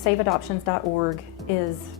SaveAdoptions.org is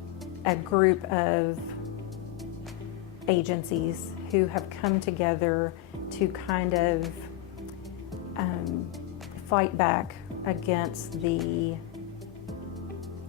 a group of agencies who have come together to kind of fight back against the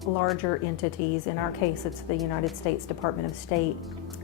larger entities. In our case, it's the United States Department of State.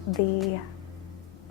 The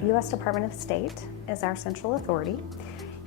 U.S. Department of State is our central authority.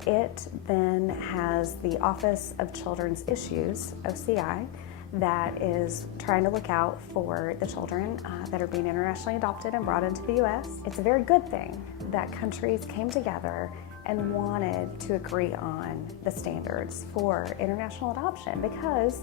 It then has the Office of Children's Issues, OCI, that is trying to look out for the children that are being internationally adopted and brought into the U.S. It's a very good thing that countries came together and wanted to agree on the standards for international adoption, because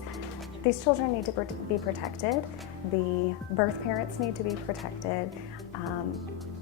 these children need to be protected, the birth parents need to be protected.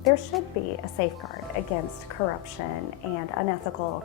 There should be a safeguard against corruption and unethical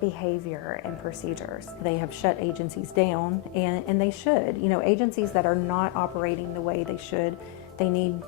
behavior and procedures. They have shut agencies down, and they should. You know, agencies that are not operating the way they should, they need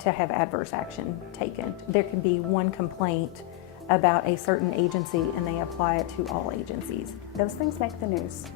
to have adverse action taken. There can be one complaint about a certain agency and they apply it to all agencies. Those things make the news.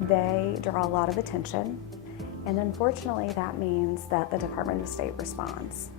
They draw a lot of attention, and unfortunately that means that the Department of State responds,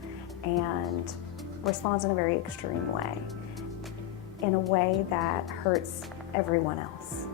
and responds in a very extreme way, in a way that hurts everyone else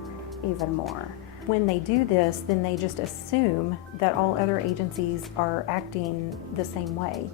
even more. When they do this, then they just assume that all other agencies are acting the same way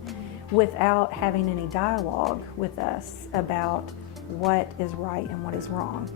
without having any dialogue with us about what is right and what is wrong,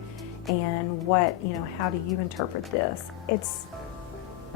and what, you know, how do you interpret this? It's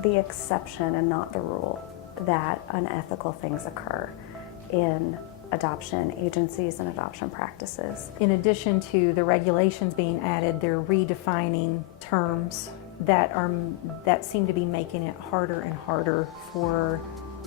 the exception and not the rule that unethical things occur in adoption agencies and adoption practices. In addition to the regulations being added, they're redefining terms that seem to be making it harder and harder for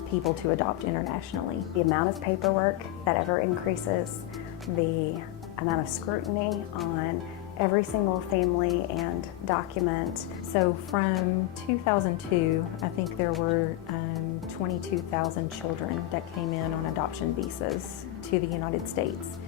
people to adopt internationally. The amount of paperwork that ever increases, the amount of scrutiny on every single family and document. So from 2002, I think there were 22,000 children that came in on adoption visas to the United States.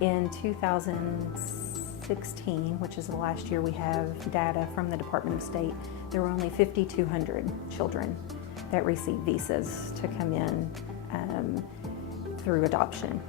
In 2016, which is the last year we have data from the Department of State, there were only 5,200 children that received visas to come in through adoption.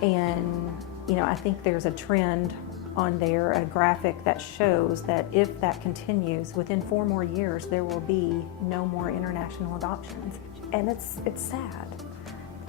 And, you know, I think there's a trend on there, a graphic that shows that if that continues, within 4 more years, there will be no more international adoptions. And it's sad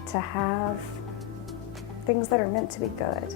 to have things that are meant to be good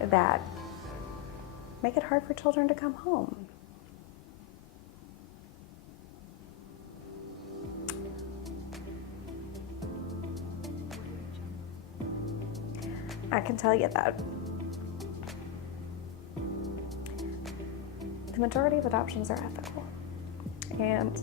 that make it hard for children to come home. I can tell you that the majority of adoptions are ethical and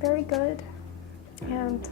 very good, and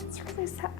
it's really sad.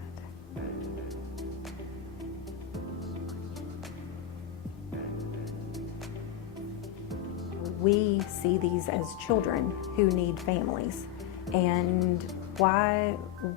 We see these as children who need families, and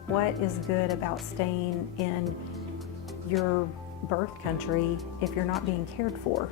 what is good about staying in your birth country if you're not being cared for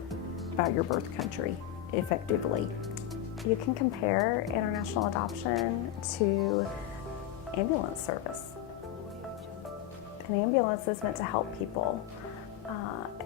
by your birth country effectively? You can compare international adoption to ambulance service. An ambulance is meant to help people.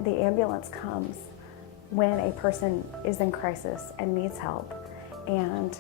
The ambulance comes when a person is in crisis and needs help, and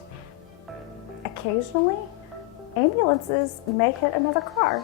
occasionally ambulances may hit another car.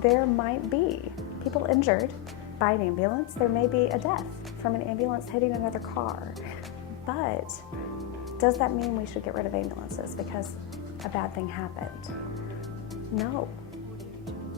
There might be people injured by an ambulance. There may be a death from an ambulance hitting another car. But does that mean we should get rid of ambulances because a bad thing happened? No.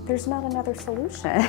There's not another solution.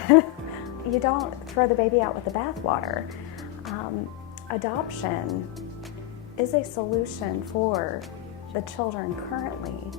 You don't throw the baby out with the bathwater. Adoption is a solution for the children currently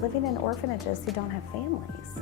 living in orphanages who don't have families.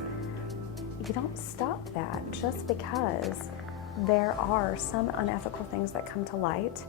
You don't stop that just because there are some unethical things that come to light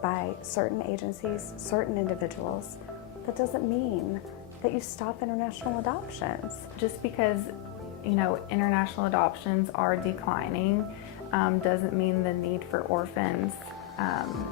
by certain agencies, certain individuals. That doesn't mean that you stop international adoptions. Just because, you know, international adoptions are declining, doesn't mean the need for orphans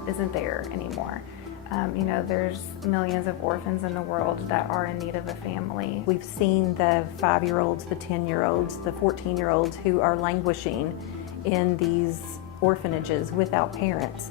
isn't there anymore. There's millions of orphans in the world that are in need of a family. We've seen the 5-year-olds, the 10-year-olds, the 14-year-olds who are languishing in these orphanages without parents.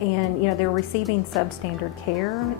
And, they're receiving substandard care.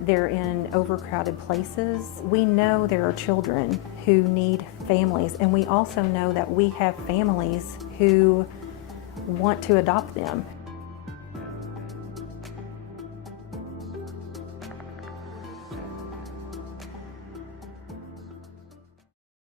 They're in overcrowded places. We know there are children who need families, and we also know that we have families who want to adopt them.